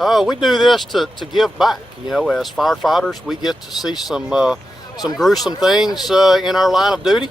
We do this to give back. You know, as firefighters, we get to see some gruesome things in our line of duty.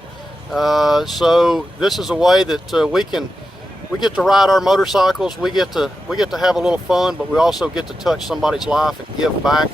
So this is a way that we get to ride our motorcycles. We get to have a little fun, but we also get to touch somebody's life and give back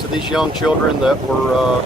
to these young children that were,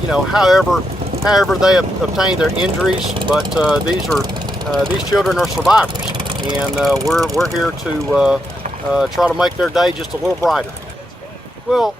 you know, however they obtained their injuries. But these children are survivors, and we're here to try to make their day just a little brighter. Well,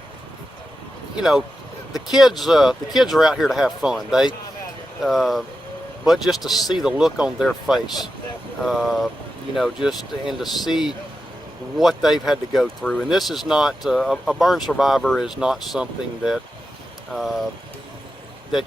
you know, the kids are out here to have fun. But just to see the look on their face, you know, and to see what they've had to go through. And this is not a burn survivor is not something that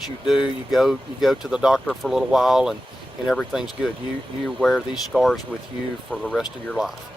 you do. You go to the doctor for a little while and everything's good. You wear these scars with you for the rest of your life.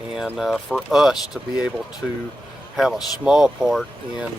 And for us to be able to have a small part in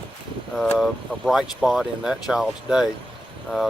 a bright spot in that child's day,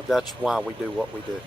that's why we do what we do.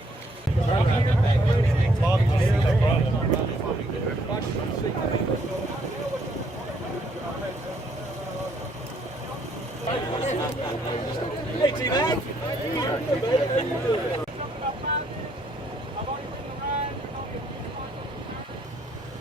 Hey, T-Mac.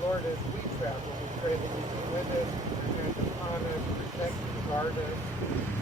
Lord, as we travel, we pray that you be with us, protect us, honor us, protect us, guard us,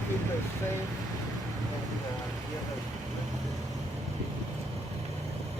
keep us safe, and give us.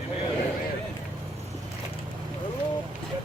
Amen.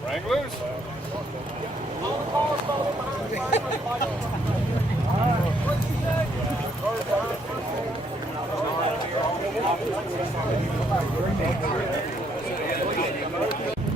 Rang loose.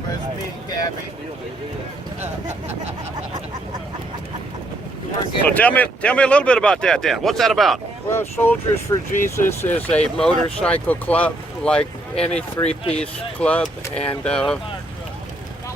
First meeting, Gabby. So tell me a little bit about that then. What's that about? Well, Soldiers for Jesus is a motorcycle club like any three-piece club, and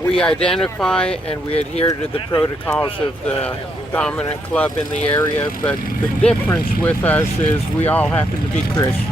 we identify and we adhere to the protocols of the dominant club in the area, but the difference with us is we all happen to be Christians,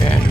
and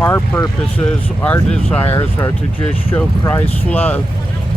our purposes, our desires are to just show Christ's love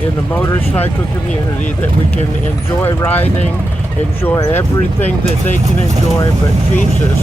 in the motorcycle community, that we can enjoy riding, enjoy everything that they can enjoy, but Jesus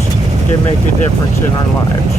can make a difference in our lives.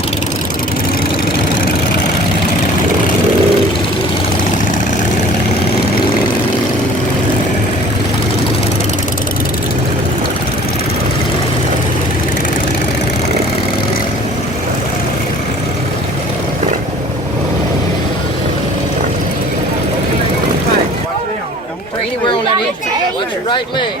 Anywhere on that engine. Watch your right leg.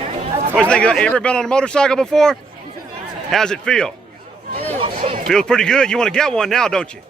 What do you think? You ever been on a motorcycle before? How's it feel? Feels pretty good. You want to get one now, don't you?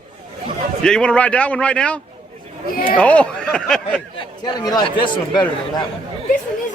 Yeah, you want to ride that one right now? Yeah. Oh! Hey, tell him you like this one better than that one. This one is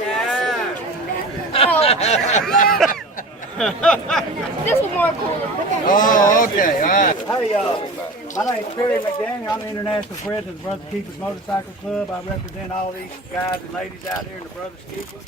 this one more cool. Oh, okay. All right. Hey, my name is Perry McDaniel. I'm the International President of the Brothers Keepers Motorcycle Club. I represent all these guys and ladies out here in the Brothers Keepers.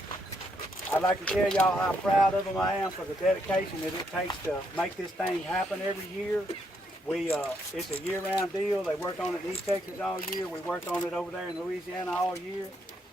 I'd like to tell y'all how proud of them I am for the dedication that it takes to make this thing happen every year. It's a year-round deal. They work on it in East Texas all year. We work on it over there in Louisiana all year.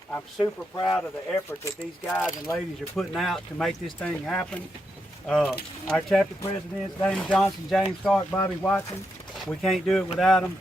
I'm super proud of the effort that these guys and ladies are putting out to make this thing happen. Our chapter presidents, Damon Johnson, James Clark, Bobby Watson, we can't do it without them.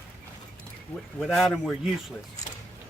Without them, we're useless.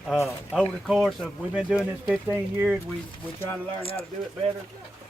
Over the course of, we've been doing this 15 years, we're trying to learn how to do it better.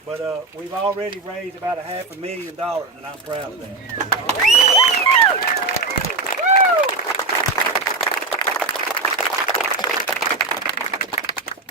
But we've already raised about $500,000, and I'm proud of that.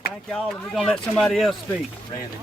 Thank y'all, and we're going to let somebody else speak. Randy.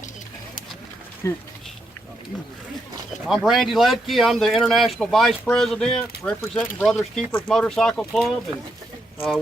I'm Randy Ledke. I'm the International Vice President representing Brothers Keepers Motorcycle Club, and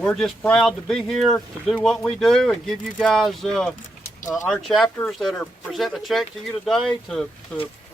we're just proud to be here to do what we do and give you guys our chapters that are presenting a check to you today to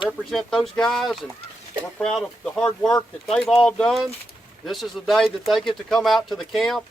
represent those guys, and we're proud of the hard work that they've all done. This is the day that they get to come out to the camp,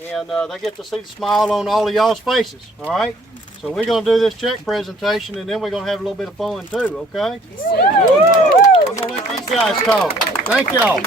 and they get to see the smile on all of y'all's faces, all right? So we're going to do this check presentation, and then we're going to have a little bit of fun too, okay? I'm going to let these guys talk. Thank y'all.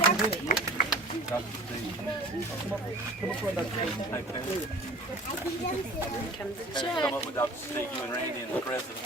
Come up with Dr. Steve, you and Randy and the president.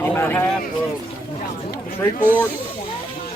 On behalf of Shreveport,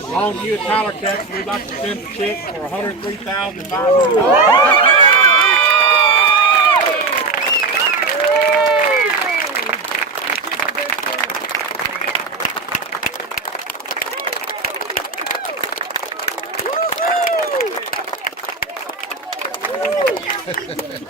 Longview, Tyler, Texas, we'd like to send a check for $103,500.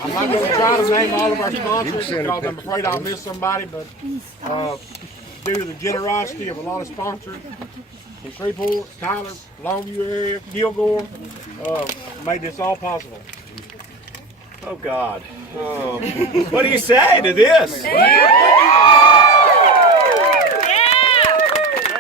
I'm not going to try to name all of our sponsors because I'm afraid I'll miss somebody, but due to the generosity of a lot of sponsors from Shreveport, Tyler, Longview area, Gilgore, made this all possible. Oh God. What do you say to this? No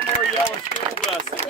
more yellow school buses.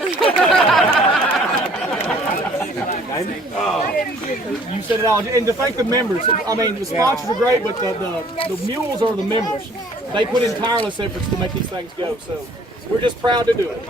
You said it all. And to thank the members. I mean, the sponsors are great, but the mules are the members. They put in tireless efforts to make these things go. So we're just proud to do it. We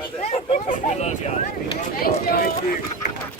love y'all. Thank you.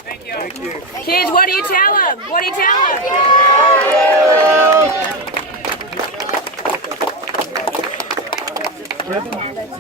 Thank you. Thank you. Kids, what do you tell them? What do you tell them?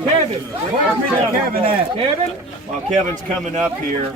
Kevin, where's Kevin at? Kevin? While Kevin's coming up here,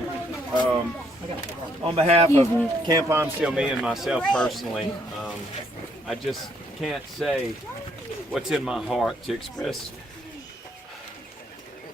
on behalf of Camp I'm Still Me and myself personally, I just can't say what's in my heart to express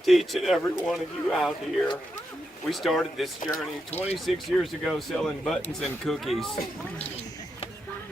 to each and every one of you out here. We started this journey 26 years ago selling buttons and cookies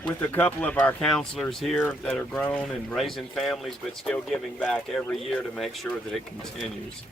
with a couple of our counselors here that are grown and raising families but still giving back every year to make sure that it continues.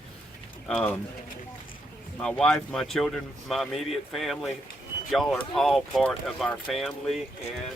My wife, my children, my immediate family, y'all are all part of our family, and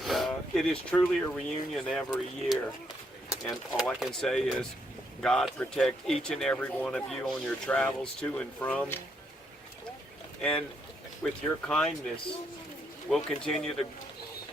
it is truly a reunion every year. And all I can say is God protect each and every one of you on your travels to and from. And with your kindness, we'll continue to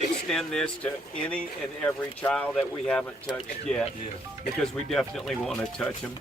extend this to any and every child that we haven't touched yet, because we definitely want to touch them.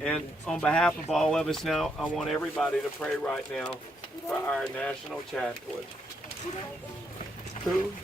And on behalf of all of us now, I want everybody to pray right now for our national chaplain, who,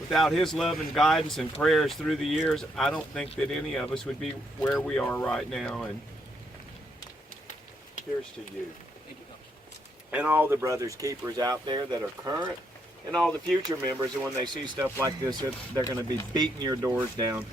without his love and guidance and prayers through the years, I don't think that any of us would be where we are right now. And here's to you. And all the Brothers Keepers out there that are current, and all the future members, and when they see stuff like this, they're going to be beating your doors down.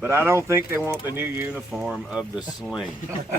But I don't think they want the new uniform of the sling. That's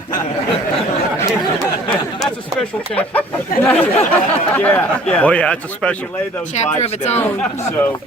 a special chapter. Yeah. Oh yeah, it's a special Chapter of its own. So,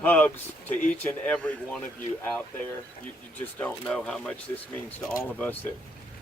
hugs to each and every one of you out there. You just don't know how much this means to all of us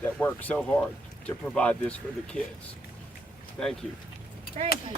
that work so hard to provide this for the kids. Thank you. Thank you.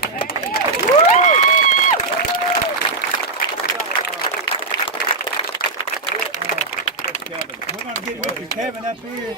We're going to get Mr. Kevin up here.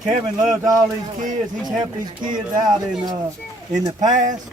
Kevin loves all these kids. He's helped these kids out in the past,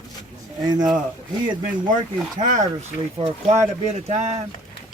and he has been working tirelessly for quite a bit of time.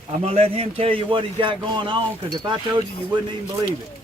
I'm going to let him tell you what he's got going on, because if I told you, you wouldn't even believe it.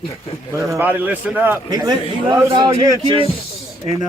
But, Everybody listen up. He loves all you kids, and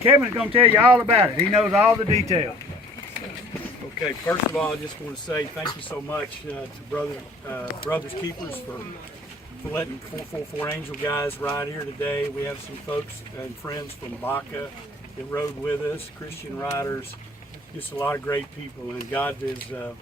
Kevin's going to tell you all about it. He knows all the details. Okay, first of all, I just want to say thank you so much to Brothers Keepers for letting 444 Angel guys ride here today. We have some folks and friends from Baca that rode with us, Christian riders, just a lot of great people. And God has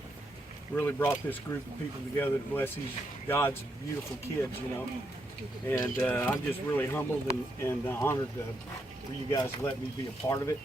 really brought this group of people together to bless these God's beautiful kids, you know. And I'm just really humbled and honored for you guys to let me be a part of it.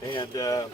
And I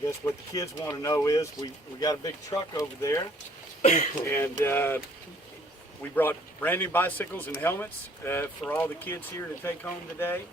guess what the kids want to know is we got a big truck over there, and we brought brand new bicycles and helmets for all the kids here to take home today.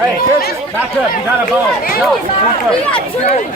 Hey, back up. You got a ball. No, back up.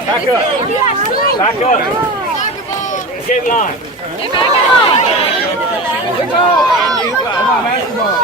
Back up. Back up. Get in line. Get back in line. Come on, basketball.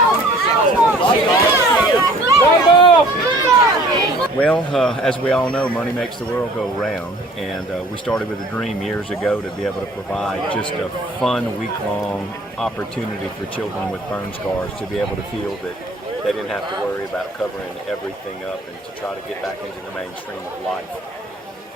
Well, as we all know, money makes the world go round, and we started with a dream years ago to be able to provide just a fun week-long opportunity for children with burn scars to be able to feel that they didn't have to worry about covering everything up and to try to get back into the mainstream of life.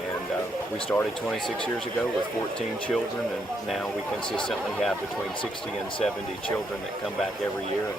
And we started 26 years ago with 14 children, and now we consistently have between 60 and 70 children that come back every year. And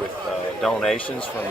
with donations from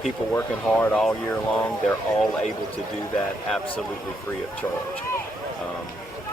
people working hard all year long, they're all able to do that absolutely free of charge.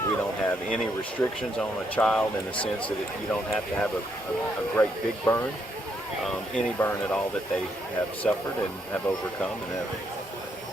We don't have any restrictions on a child in the sense that you don't have to have a great big burn. Any burn at all that they have suffered and have overcome and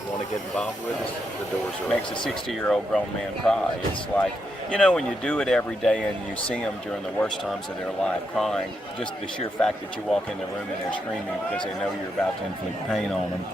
want to get involved with us, the doors are open. Makes a 60-year-old grown man cry. It's like, you know, when you do it every day and you see them during the worst times of their life crying, just the sheer fact that you walk in the room and they're screaming because they know you're about to inflict pain on them,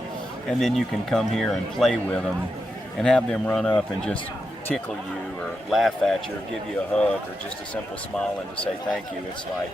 and then you can come here and play with them and have them run up and just tickle you or laugh at you or give you a hug or just a simple smile and to say thank you. It's like,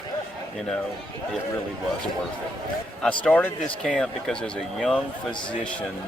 you know, it really was worth it. I started this camp because as a young physician,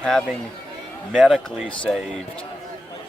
having medically saved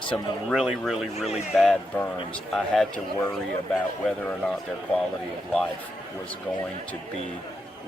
some really, really, really bad burns, I had to worry about whether or not their quality of life was going to be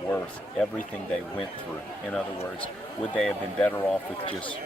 worth everything they went through. In other words, would they have been better off with just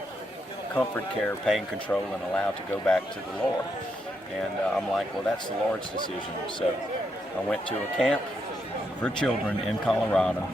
comfort care, pain control, and allowed to go back to the Lord? And I'm like, well, that's the Lord's decision. So I went to a camp for children in Colorado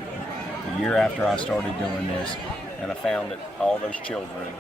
the year after I started doing this, and I found that all those children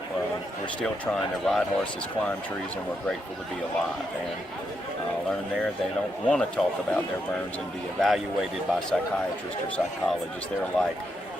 were still trying to ride horses, climb trees, and were grateful to be alive. And I learned there they don't want to talk about their burns and be evaluated by psychiatrists or psychologists. They're like,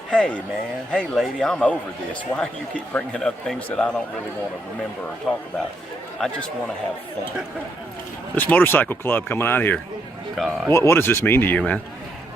hey man, hey lady, I'm over this. Why do you keep bringing up things that I don't really want to remember or talk about? I just want to have fun. This motorcycle club coming out here, God. What does this mean to you, man?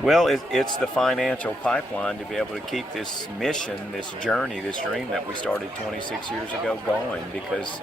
Well, it's the financial pipeline to be able to keep this mission, this journey, this dream that we started 26 years ago going, because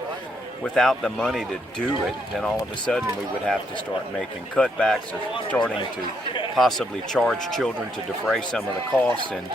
without the money to do it, then all of a sudden we would have to start making cutbacks or starting to possibly charge children to defray some of the costs. And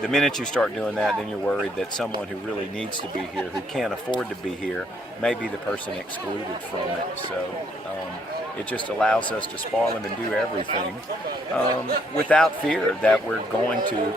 the minute you start doing that, then you're worried that someone who really needs to be here, who can't afford to be here, may be the person excluded from it. So it just allows us to spoil them and do everything without fear that we're going to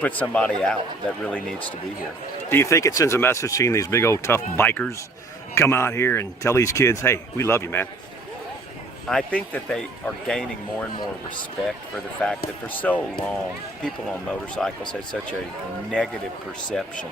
put somebody out that really needs to be here. Do you think it sends a message seeing these big old tough bikers come out here and tell these kids, hey, we love you, man? I think that they are gaining more and more respect for the fact that for so long, people on motorcycles had such a negative perception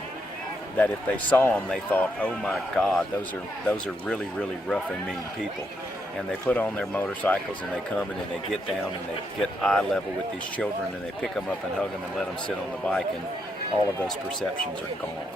that if they saw them, they thought, oh my God, those are really, really rough and mean people. And they put on their motorcycles and they come in and they get down and they get eye level with these children and they pick them up and hug them and let them sit on the bike, and all of those perceptions are gone.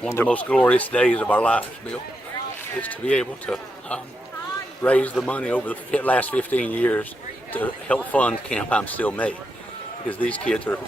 One of the most glorious days of our lives, Bill, is to be able to raise the money over the last 15 years to help fund Camp I'm Still Made. because these kids are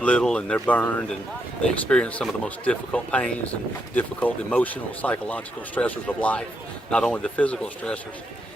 little and they're burned and they experience some of the most difficult pains and difficult emotional, psychological stressors of life, not only the physical stressors.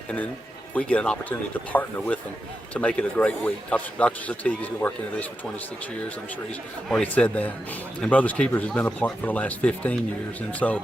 And then we get an opportunity to partner with them to make it a great week. Dr. Satig has been working at this for 26 years. I'm sure he's already said that. And Brothers Keepers has been a part for the last 15 years. And so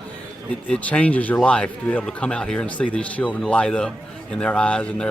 it changes your life to be able to come out here and see these children light up in their eyes and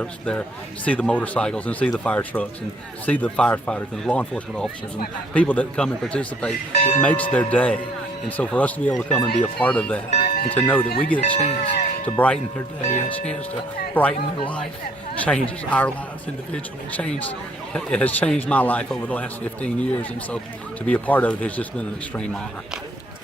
see the motorcycles and see the fire trucks and see the firefighters and law enforcement officers and people that come and participate. It makes their day. And so for us to be able to come and be a part of that and to know that we get a chance to brighten their day and a chance to brighten their life changes our lives individually. It has changed my life over the last 15 years, and so to be a part of it has just been an extreme honor.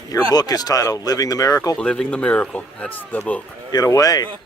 Your book is titled Living the Miracle? Living the Miracle, that's the book. In a way,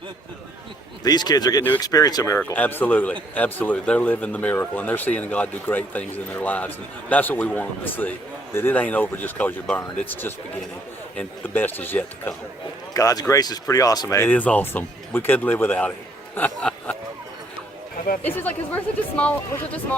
these kids are getting to experience a miracle. Absolutely, absolutely. They're living the miracle and they're seeing God do great things in their lives, and that's what we want them to see. That it ain't over just because you're burned. It's just beginning, and the best is yet to come. God's grace is pretty awesome, man. It is awesome. We couldn't live without it. It's just like, because we're such a small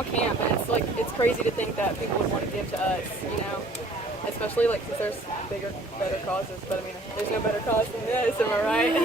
camp, and it's crazy to think that people would want to give to us, you know, especially like since there's bigger, better causes. But I mean, there's no better cause than this, am I right?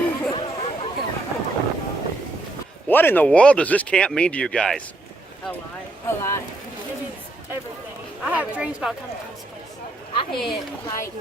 What in the world does this camp mean to you guys? A lot. A lot. It means everything. I have dreams about coming to this place. I had like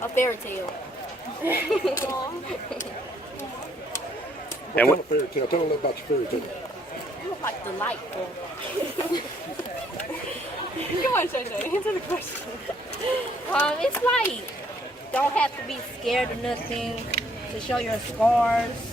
a fairy tale. And what fairy tale? Tell a little about your fairy tale. It was like delightful. Come on, Shay, answer the question. It's like don't have to be scared of nothing, to show your scars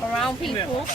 around people.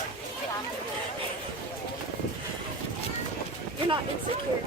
You're not insecure.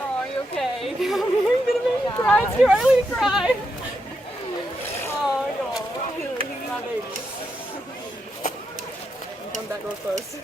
Oh, are you okay? You're gonna make me cry. It's too early to cry. Oh, my baby. Come back real close.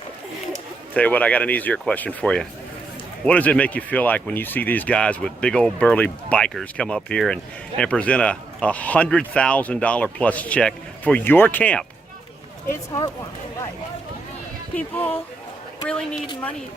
Tell you what, I got an easier question for you. What does it make you feel like when you see these guys with big old burly bikers come up here and present a $100,000 plus check for your camp? It's heartwarming. Like, people really need money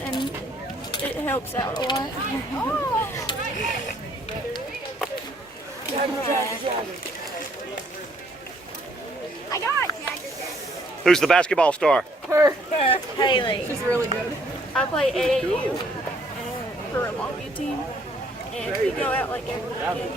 and it helps out a lot. I got it. Who's the basketball star? Her. Haley. She's really good. I play AAU for a Longview team, and we go out like every weekend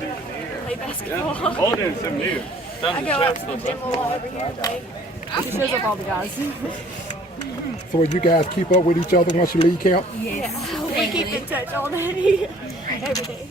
and play basketball. I go out to the gym a lot every year and play. She shows up all the guys. So you guys keep up with each other once you leave camp? Yeah, we keep in touch all day, every day.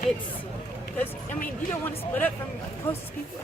It's because I mean you don't want to split up from the closest people.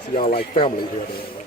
So y'all like family here then, right?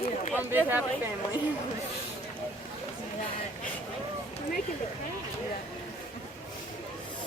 Yeah, one big happy family.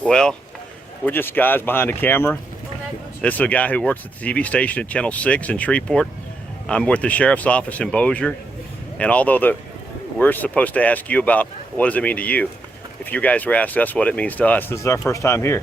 Well, we're just guys behind the camera. This is a guy who works at the TV station at Channel 6 in Shreveport. I'm with the sheriff's office in Bossier. And although we're supposed to ask you about what does it mean to you, if you guys were asked us what it means to us, this is our first time here.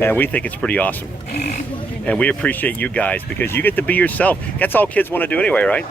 And we think it's pretty awesome. And we appreciate you guys because you get to be yourself. That's all kids want to do anyway, right?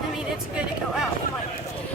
I mean, it's good to go out and like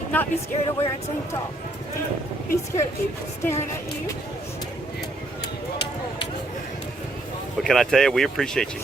not be scared of wearing tank top. Be scared of people staring at you. But can I tell you, we appreciate you.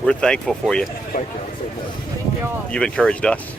We're thankful for you. Thank y'all so much. Thank y'all. You've encouraged us.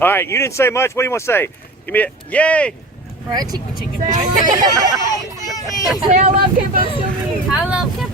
All right, you didn't say much. What do you want to say? Give me a yay! Fried chicken. Say I love Camp, I'm still me. I love camp.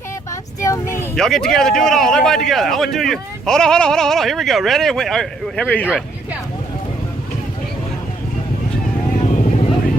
Camp, I'm still me. Y'all get together, do it all. Everybody together. I want to do you. Hold on. Here we go. Ready? Wait, all right, he's ready. You count.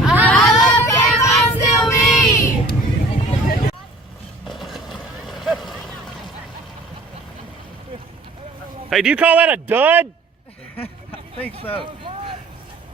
I love Camp, I'm still me. Hey, do you call that a dud? I think so.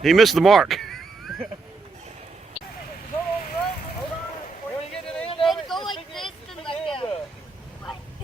He missed the mark.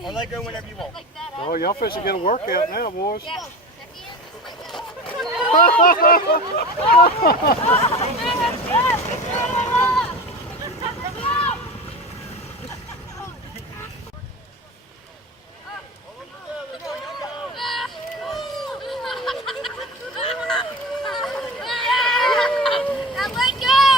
Or let go whenever you want. Oh, y'all fixing to get a workout now, boys.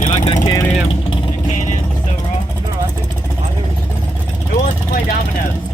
You like that Can-Am? Can-Am, so raw. Who wants to play dominoes?